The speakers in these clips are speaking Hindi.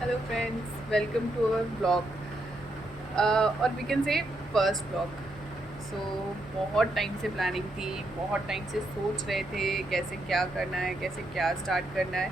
Hello friends, welcome to our blog और we can say first blog. So बहुत टाइम से प्लानिंग थी, बहुत टाइम से सोच रहे थे कैसे क्या करना है, कैसे क्या स्टार्ट करना है।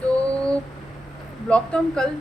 सो ब्लॉग तो हम कल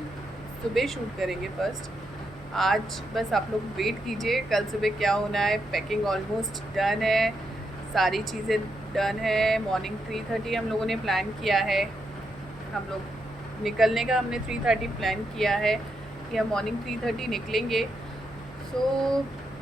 सुबह शूट करेंगे फर्स्ट। आज बस आप लोग वेट कीजिए, कल सुबह क्या होना है। पैकिंग ऑलमोस्ट डन है, सारी चीज़ें डन है। मॉर्निंग 3:30 हम लोगों ने प्लान किया है। हम लोग निकलने का हमने 3:30 प्लान किया है कि हम मॉर्निंग 3:30 निकलेंगे। सो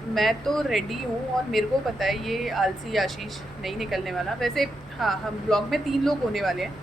मैं तो रेडी हूँ और मेरे को पता है ये आलसी आशीष नहीं निकलने वाला। वैसे हाँ, हम ब्लॉग में 3 लोग होने वाले हैं,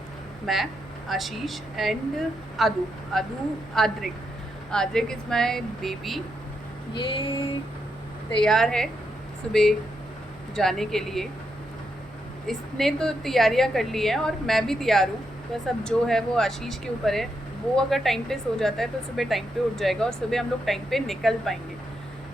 मैं, Ashish and Aadu Aadrik. Aadrik is my baby. ये तैयार है सुबह जाने के लिए। इसने तो तैयारियां कर ली हैं और मैं भी तैयार हूँ। बस अब जो है वो आशीष के ऊपर है। वो अगर टाइम पे सो जाता है तो सुबह टाइम पे उठ जाएगा और सुबह हम लोग टाइम पे निकल पाएंगे।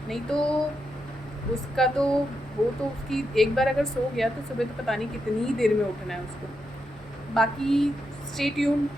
नहीं तो उसका तो वो तो उसकी एक बार अगर सो गया तो सुबह तो पता नहीं कितनी देर में उठना है उसको। बाकी स्टे ट्यून,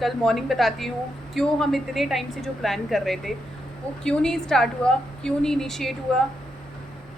कल मॉर्निंग बताती हूँ क्यों हम इतने टाइम से जो प्लान कर रहे थे वो क्यों नहीं स्टार्ट हुआ, क्यों नहीं इनिशिएट हुआ,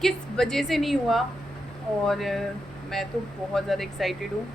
किस वजह से नहीं हुआ। और मैं तो बहुत ज़्यादा एक्साइटेड हूँ।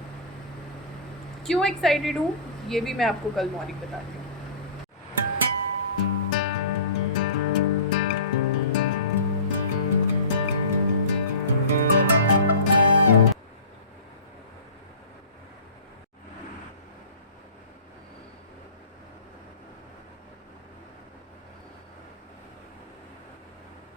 क्यों एक्साइटेड हूँ ये भी मैं आपको कल मॉर्निंग बताती हूँ।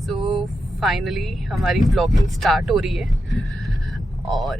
सो फाइनली हमारी ब्लॉगिंग स्टार्ट हो रही है और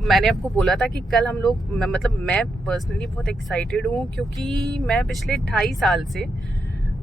मैंने आपको बोला था कि कल हम लोग मैं पर्सनली बहुत एक्साइटेड हूँ क्योंकि मैं पिछले 2.5 साल से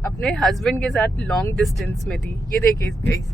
अपने हस्बैंड के साथ लॉन्ग डिस्टेंस में थी। ये देखिए गाइस,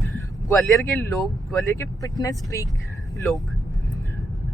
ग्वालियर के लोग, ग्वालियर के फिटनेस फ्रीक लोग,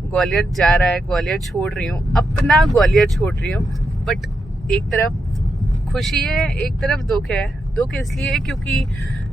ग्वालियर जा रहा है, ग्वालियर छोड़ रही हूँ, अपना ग्वालियर छोड़ रही हूँ। बट एक तरफ खुशी है, एक तरफ दुख है। दुख इसलिए क्योंकि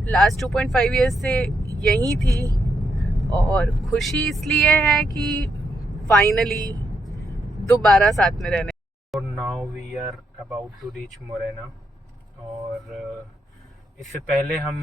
लास्ट 2.5 ईयर्स से यहीं थी और खुशी इसलिए है कि फाइनली दोबारा साथ में रहने। और now we are about to reach Morena. और इससे पहले हम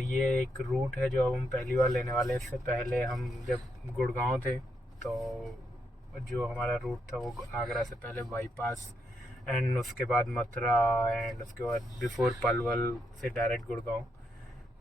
ये एक रूट है जो अब हम पहली बार लेने वाले हैं। इससे पहले हम जब गुड़गांव थे तो जो हमारा रूट था वो आगरा से पहले बाईपास एंड उसके बाद मथुरा एंड उसके बाद बिफोर पलवल से डायरेक्ट गुड़गांव।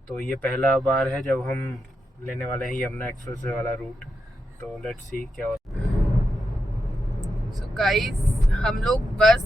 तो ये पहला बार है जब हम लेने वाले हैं यमुना एक्सप्रेस वाला रूट। तो लेट्स सी क्या होता है। सो गाइस, हम लोग बस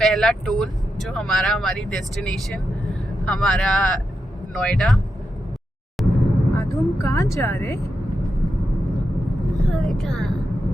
पहला टोल जो हमारी डेस्टिनेशन हमारा नोएडा। आदू हम कहाँ जा रहे?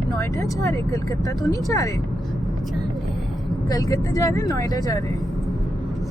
नोएडा जा रहे, कलकत्ता तो नहीं जा रहे। कलकत्ता जा रहे, नोएडा जा रहे।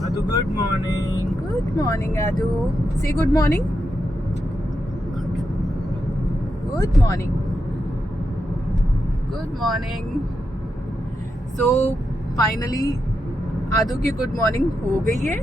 Aadu good morning. Good morning Aadu, say good morning. Good morning, good morning. So finally Aadu की गुड मॉर्निंग हो गई है।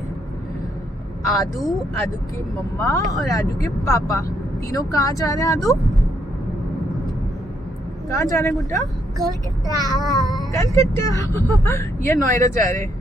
आदू के मम्मा और आदू के पापा तीनों कहाँ जा रहे हैं? आदू कहाँ जा रहे हैं गुड्डा? कलकत्ता। कलकत्ता। ये नोएडा जा रहे हैं,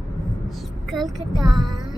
Calcutta.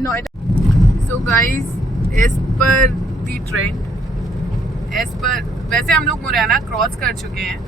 Noida. So guys, as per the trend, as per वैसे हम लोग मुरैना क्रॉस कर चुके हैं।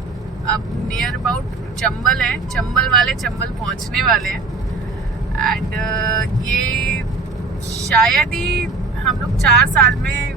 अब नियर अबाउट चंबल है, चंबल वाले चंबल पहुंचने वाले हैं। एंड ये शायद ही हम लोग 4 साल में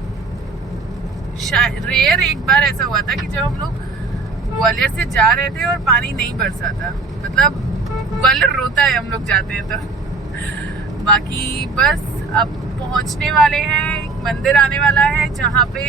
रेयर एक बार ऐसा हुआ था कि जब हम लोग ग्वालियर से जा रहे थे और पानी नहीं बरसा था। मतलब ग्वालियर रोता है हम लोग जाते हैं तो। बाकी बस अब पहुंचने वाले हैं, एक मंदिर आने वाला है जहाँ पे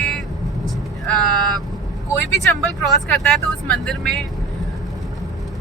कोई भी चंबल क्रॉस करता है तो उस मंदिर में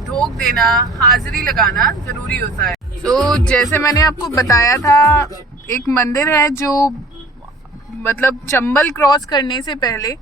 ढोक देना, हाजिरी लगाना जरूरी होता है। तो जैसे मैंने आपको बताया था, एक मंदिर है जो मतलब चंबल क्रॉस करने से पहले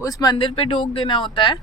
उस मंदिर पे ढोक देना होता है।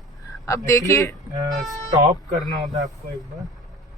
अब देखिए, स्टॉप करना होता है आपको एक बार,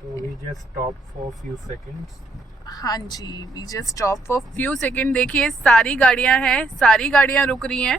तो we just stop for few seconds. हाँ जी, we just stop for few second. देखिए सारी गाड़ियां हैं, सारी गाड़ियां रुक रही हैं।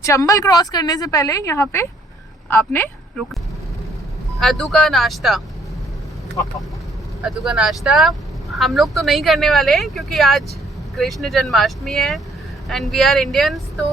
चंबल क्रॉस करने से पहले यहाँ पे आपने रुक। अद्दू का नाश्ता। अद्दू का नाश्ता हम लोग तो नहीं करने वाले क्योंकि आज कृष्ण जन्माष्टमी है एंड वी आर इंडियंस, तो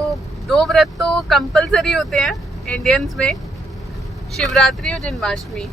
2 व्रत तो कंपलसरी होते हैं इंडियंस में, शिवरात्रि और जन्माष्टमी।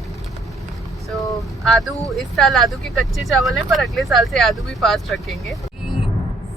सो आदू, इस साल आदू के कच्चे चावल हैं पर अगले साल से आदू भी फास्ट रखेंगे।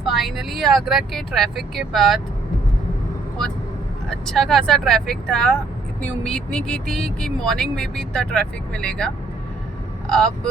फाइनली आगरा के ट्रैफिक के बाद बहुत अच्छा खासा ट्रैफिक था। इतनी उम्मीद नहीं की थी कि मॉर्निंग में भी इतना ट्रैफिक मिलेगा। अब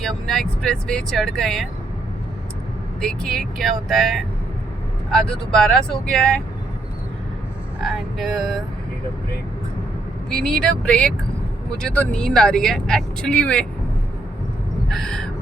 यमुना एक्सप्रेस वे चढ़ गए हैं, देखिए क्या होता है। आदू दोबारा सो गया है and we need a break. मुझे तो नींद आ रही है एक्चुअली में,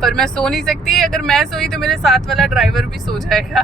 पर मैं सो नहीं सकती। अगर मैं सोई तो मेरे साथ वाला ड्राइवर भी सो जाएगा।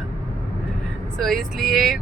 सो इसलिए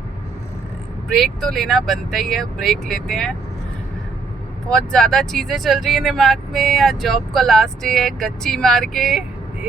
ब्रेक तो लेना बनता ही है, ब्रेक लेते हैं। बहुत ज़्यादा चीज़ें चल रही हैं दिमाग में। आज जॉब का लास्ट डे है, गच्ची मार के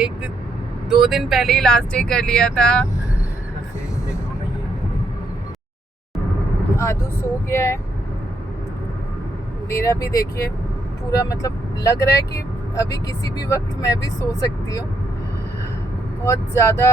1-2 दिन पहले ही लास्ट डे कर लिया था। आदू सो गया है, मेरा भी देखिए पूरा, मतलब लग रहा है कि अभी किसी भी वक्त मैं भी सो सकती हूँ। बहुत ज़्यादा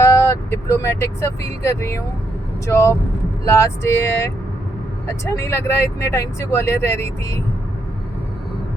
डिप्लोमेटिक सा फील कर रही हूँ। जॉब लास्ट डे है, अच्छा नहीं लग रहा है। इतने टाइम से ग्वालियर रह रही थी,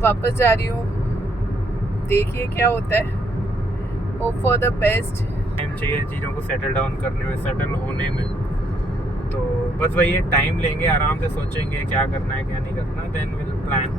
वापस जा रही हूँ, देखिए क्या होता है। Hope for the best. Time चाहिए चीज़ों को सेटल डाउन करने में, सेटल होने में। तो बस वही है, टाइम लेंगे, आराम से सोचेंगे क्या करना है क्या नहीं करना, देन विल प्लान।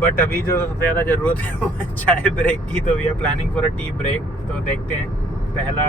बट अभी जो सबसे ज़्यादा ज़रूरत है वो है चाय ब्रेक की, तो we are planning for a tea break. तो देखते हैं, पहला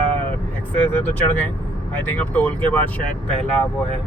एक्सप्रेस वे तो चढ़ गए, आई थिंक अब टोल के बाद शायद पहला वो है,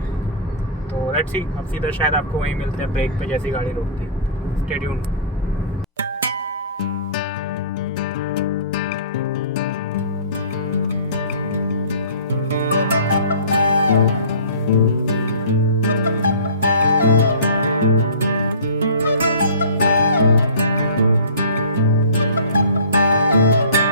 तो लेट्स सी। अब सीधा शायद आपको वहीं मिलते हैं ब्रेक पे जैसी गाड़ी रोकती है। Stay tuned.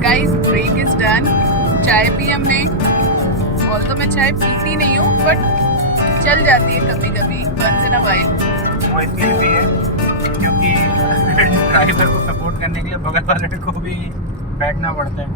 Guys break is done. चाय पी हमने, और तो मैं चाय पीती नहीं हूँ बट चल जाती है कभी कभी, वंस इन अ वाइल। वो इसलिए भी है क्योंकि ड्राइवर को सपोर्ट करने के लिए बगल वाले को भी बैठना पड़ता है।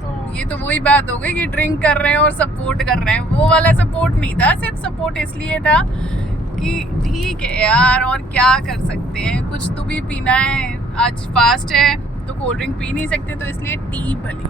तो ये तो वही बात हो गई कि ड्रिंक कर रहे हैं और सपोर्ट कर रहे हैं। वो वाला सपोर्ट नहीं था, सिर्फ सपोर्ट इसलिए था कि ठीक है यार और क्या कर सकते हैं, कुछ तो भी पीना है। आज फास्ट है तो कोल्ड ड्रिंक पी नहीं सकते, तो इसलिए टी भली।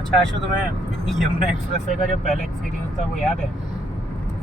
अच्छा आशु, तुम्हें यमुना एक्सप्रेस वे का जो पहला एक्सपीरियंस था वो याद है?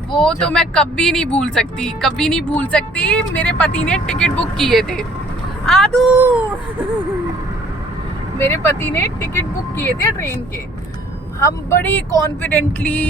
वो तो मैं कभी नहीं भूल सकती, कभी नहीं भूल सकती। मेरे पति ने टिकट बुक किए थे, आदू मेरे पति ने टिकट बुक किए थे ट्रेन के। हम बड़ी कॉन्फिडेंटली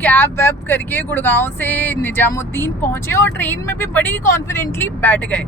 कैब वैब करके गुड़गांव से निजामुद्दीन पहुंचे और ट्रेन में भी बड़ी कॉन्फिडेंटली बैठ गए।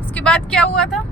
उसके बाद क्या हुआ था?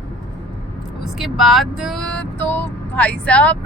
उसके बाद तो भाई साहब,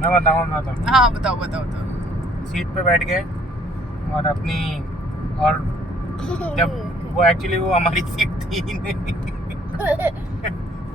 मैं बताऊँ? हाँ बताओ। सीट पे बैठ गए और अपनी, और जब वो एक्चुअली वो हमारी सीट थी नहीं।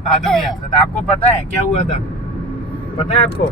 आदमी आता था। आपको पता है क्या हुआ था? पता है आपको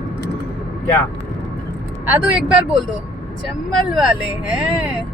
क्या? आदू एक बार बोल दो, चम्बल वाले हैं।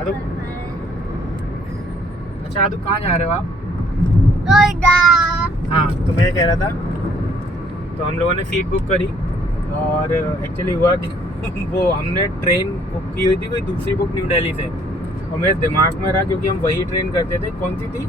आदू, अच्छा आदू कहाँ जा रहे हो आप? हाँ, तो मैं कह रहा था, तो हम लोगों ने सीट बुक करी और एक्चुअली हुआ कि वो हमने ट्रेन बुक की हुई थी कोई दूसरी बुक न्यू दिल्ली से, और मेरे दिमाग में रहा क्योंकि हम वही ट्रेन करते थे। कौन सी थी?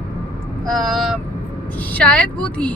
शायद वो थी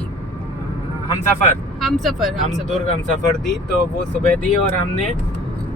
हम सफर दुर्ग हम सफर थी। तो वो सुबह थी और हमने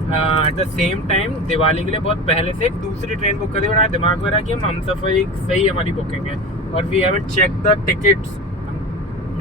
at the same time Diwali के लिए बहुत पहले से एक दूसरी ट्रेन बुक कर दी, बड़ा दिमाग में रहा कि हम सफ़र एक सही हमारी बुकिंग है, और we haven't check the tickets,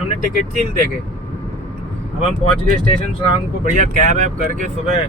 हमने टिकट्स ही नहीं देखे। अब हम पहुंच गए स्टेशन शाम को, बढ़िया कैब वैब करके सुबह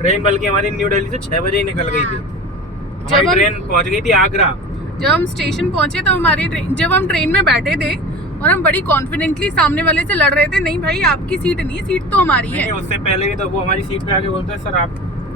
ट्रेन, बल्कि हमारी न्यू दिल्ली से 6 बजे ही निकल गई थी, हमारी ट्रेन पहुंच गई थी आगरा। जब हम स्टेशन पहुंचे तो हमारी ट्रेन, जब हम ट्रेन में बैठे थे और हम बड़ी कॉन्फिडेंटली सामने वाले से लड़ रहे थे, नहीं भाई आपकी सीट नहीं है, सीट तो हमारी है। उससे पहले भी तो वो हमारी सीट पे आके बोलते हैं सर आप,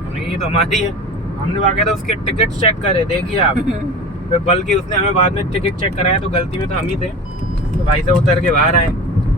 हमने ये तो हमारी है, हमने बाकायदा उसके टिकट चेक करे, देखिए आप। फिर बल्कि उसने हमें बाद में टिकट चेक कराया, तो गलती में तो हम ही थे, तो भाई साहब उतर के बाहर आए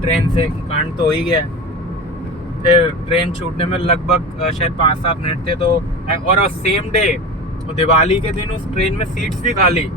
ट्रेन से, कांड तो हो ही गया। फिर ट्रेन छूटने में लगभग शायद 5-7 मिनट थे, तो और सेम डे दिवाली के दिन उस ट्रेन में सीट्स भी खाली।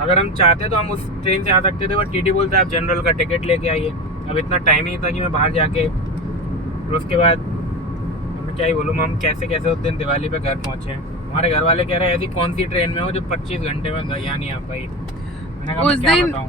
अगर हम चाहते तो हम उस ट्रेन से आ सकते थे, बट टीटी बोलते आप जनरल का टिकट लेके आइए। अब इतना टाइम ही था कि मैं बाहर जाके, फिर उसके बाद मैं क्या ही बोलूँ, हम कैसे कैसे उस दिन दिवाली पे घर पहुँचे हैं। हमारे घर वाले कह रहे हैं ऐसी कौन सी ट्रेन में हो जो 25 घंटे में यहाँ नहीं आ पाई। मैंने कहा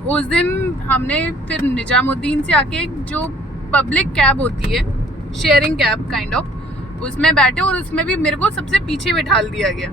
उस दिन हमने फिर निजामुद्दीन से आके एक जो पब्लिक कैब होती है, शेयरिंग कैब काइंड ऑफ, उसमें बैठे और उसमें भी मेरे को सबसे पीछे बिठाल दिया गया।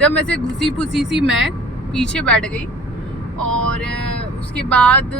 जब मैं से घुसी फुसी सी मैं पीछे बैठ गई, और उसके बाद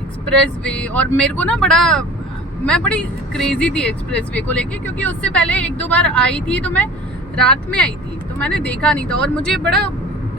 एक्सप्रेस वे, और मेरे को ना मैं बड़ी क्रेजी थी एक्सप्रेस वे को लेके, क्योंकि उससे पहले 1-2 बार आई थी, तो मैं रात में आई थी तो मैंने देखा नहीं था, और मुझे बड़ा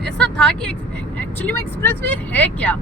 ऐसा था कि एक्चुअली में एक्सप्रेस वे है क्या।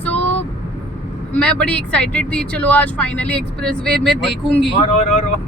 सो मैं बड़ी एक्साइटेड थी, चलो आज फाइनली एक्सप्रेस वे में देखूंगी। और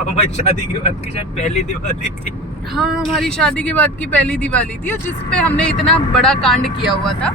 हमारी शादी के बाद की शायद पहली दिवाली थी। हाँ, हमारी शादी के बाद की पहली दिवाली थी, जिस पे हमने इतना बड़ा कांड किया हुआ था।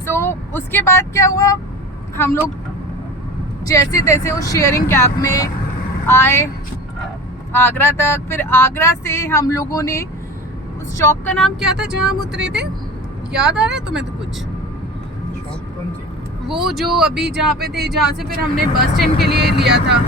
सो उसके बाद क्या हुआ, हम लोग जैसे तैसे उस शेयरिंग कैब में आए आगरा तक। फिर आगरा से हम लोगों ने, उस चौक का नाम क्या था जहाँ हम उतरे थे, याद आ रहा है तुम्हें तो कुछ? वो जो अभी जहाँ पे थे, जहाँ से फिर हमने बस स्टैंड के लिए लिया था,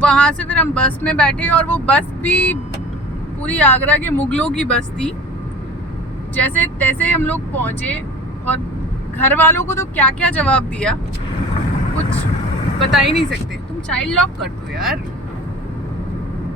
वहां से फिर हम बस में बैठे, और वो बस भी पूरी आगरा के मुगलों की बस थी। जैसे तैसे हम लोग पहुंचे, और घर वालों को तो क्या क्या जवाब दिया कुछ बता ही नहीं सकते। तुम चाइल्ड लॉक कर दो यार,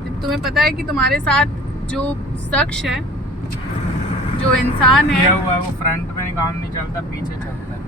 जब तुम्हें पता है कि तुम्हारे साथ जो शख्स है, जो इंसान है, हुआ वो फ्रंट में काम नहीं चलता, पीछे चलता है।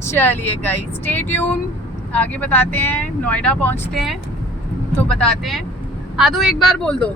चलिए गाइस, स्टे ट्यून, आगे बताते हैं। नोएडा पहुंचते हैं तो बताते हैं। आदू एक बार बोल दो,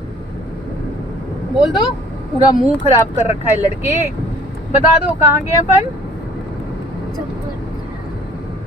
पूरा मुंह खराब कर रखा है लड़के। बता दो कहाँ गए अपन?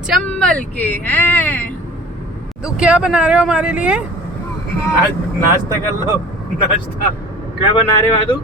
चंबल के हैं। तो क्या बना रहे हो हमारे लिए? आज नाश्ता कर लो। नाश्ता क्या बना रहे हो आदू?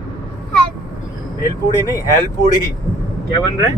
भेलपूड़ी नहीं, हेलपूड़ी। क्या बन रहा है?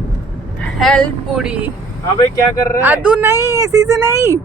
हेलपूड़ी। अबे क्या कर रहा है? आदू नहीं, ऐसी से नहीं।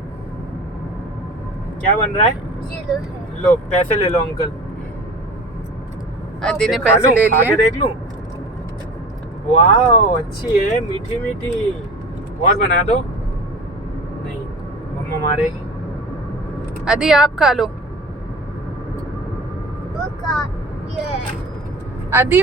क्या बन रहा है? लो पैसे ले लो अंकल। आदि ने पैसे ले लिए। आगे देख लूं। वाह अच्छी है, मीठी मीठी। और बना दो। नहीं, मम्मा मारेगी। आदि आप खा लो। आदि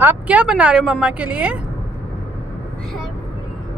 आप क्या बना रहे हो मम्मा के लिए?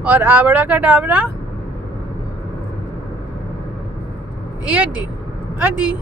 और आबड़ा का डाबड़ा। ये अड्डी अड्डी।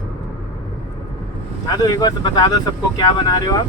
आदू एक बार बता दो सबको क्या बना रहे हो आप?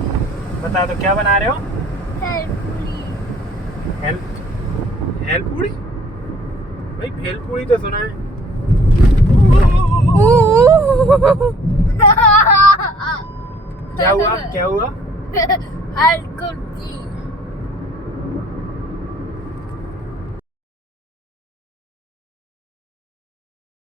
बता दो क्या बना रहे हो? भेलपूड़ी। भाई भेलपूड़ी तो सुना है। क्या हुआ? क्या हुआ?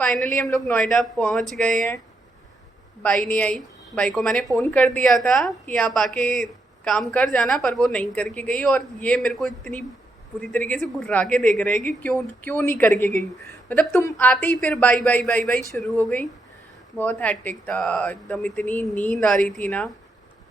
फाइनली हम लोग नोएडा पहुंच गए हैं। बाई नहीं आई। बाई को मैंने फ़ोन कर दिया था कि आप आके काम कर जाना, पर वो नहीं करके गई, और ये मेरे को इतनी पूरी तरीके से घुर्रा के देख रहे हैं कि क्यों नहीं करके गई। मतलब तुम आते ही फिर बाई बाई बाई बाई शुरू हो गई। बहुत हैट्रिक था एकदम, इतनी नींद आ रही थी ना।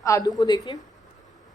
आदू को देखिए,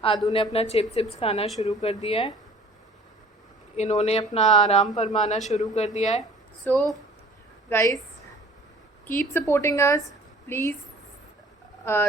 आदू ने अपना चिप्स खाना शुरू कर दिया है, इन्होंने अपना आराम फरमाना शुरू कर दिया है। So guys, keep supporting us, please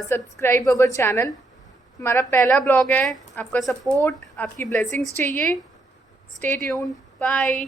subscribe our channel हमारा पहला ब्लॉग है, आपका सपोर्ट, आपकी ब्लेसिंग्स चाहिए। Stay tuned, bye.